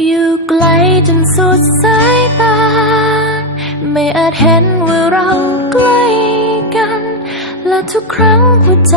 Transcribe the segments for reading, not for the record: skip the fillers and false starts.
อยู่ไกลจนสุดสายตาไม่อาจเห็นว่าเราใกล้กันและทุกครั้งหัวใจ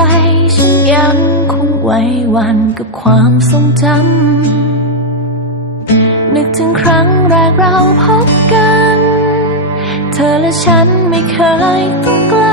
ฉันยังคงไหวหวั่นกับความทรงจำนึกถึงครั้งแรกเราพบกันเธอและฉันไม่เคยต้องไกล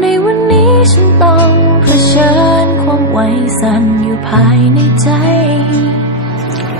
ในวันนี้ฉันต้องเผชิญความไหวสั่นอยู่ภายในใจ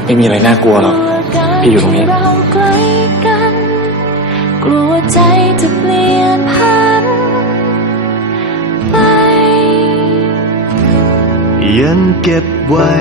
ไม่มีอะไรน่ากลัวหรอกพี่อยู่ตรงนี้เราใกล้กันกลัวใจจะเปลี่ยนพันไปยังเก็บไว้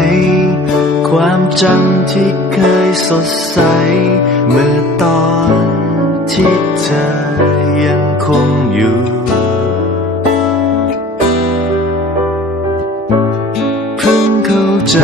ความจำที่เคยสดใสเมื่อตอนที่เธอยังคงอยู่เพิ่งเข้าใจ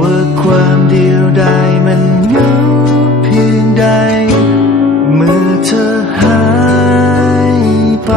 ว่าความเดียวดายมันเหงาเพียงใดเมื่อเธอหายไป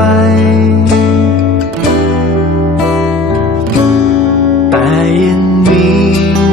แต่ยังมี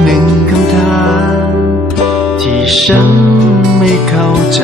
หนึ่งคำถามที่ฉันไม่เข้าใจ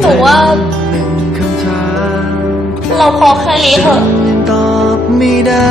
หนูว่าเราพอแค่นี้เถอะตอบไม่ได้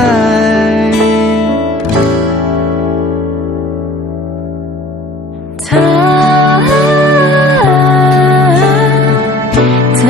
เธ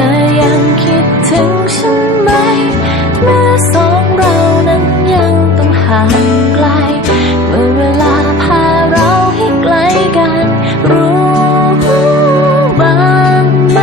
อยังคิดถึงฉันไหมเมื่อสองเรานั้นยังต้องห่างไกลเมื่อเวลาพาเราให้ใกล้กันรู้บ้างไหม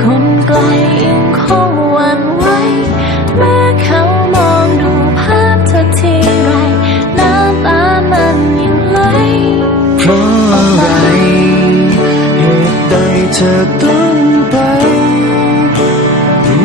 คนไกลยังคงหวั่นไหวเมื่อเขามองดูภาพเธอทีไรน้ำตามันยังไหลเพราะอะไรเหตุใดเธอต้องไป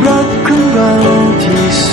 รักของเราที่ส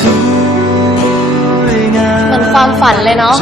วยงามมันความฝันเลยเนาะ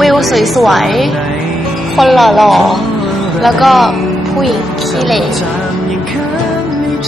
วิวสวยๆคนหล่อๆแล้วก็ผู้หญิงขี้เหร่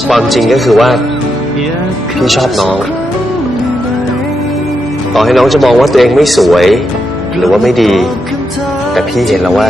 ความจริงก็คือว่าพี่ชอบน้องต่อให้น้องจะมองว่าตัวเองไม่สวยหรือว่าไม่ดีแต่พี่เห็นแล้วว่า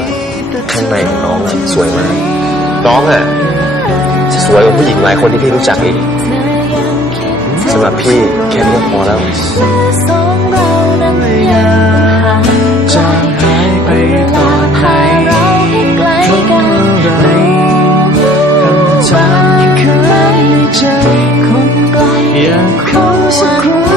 ข้างในของน้องสวยมากน้องสวยกว่าผู้หญิงหลายคนที่พี่รู้จักอีกสำหรับพี่แค่นี้ก็พอแล้ว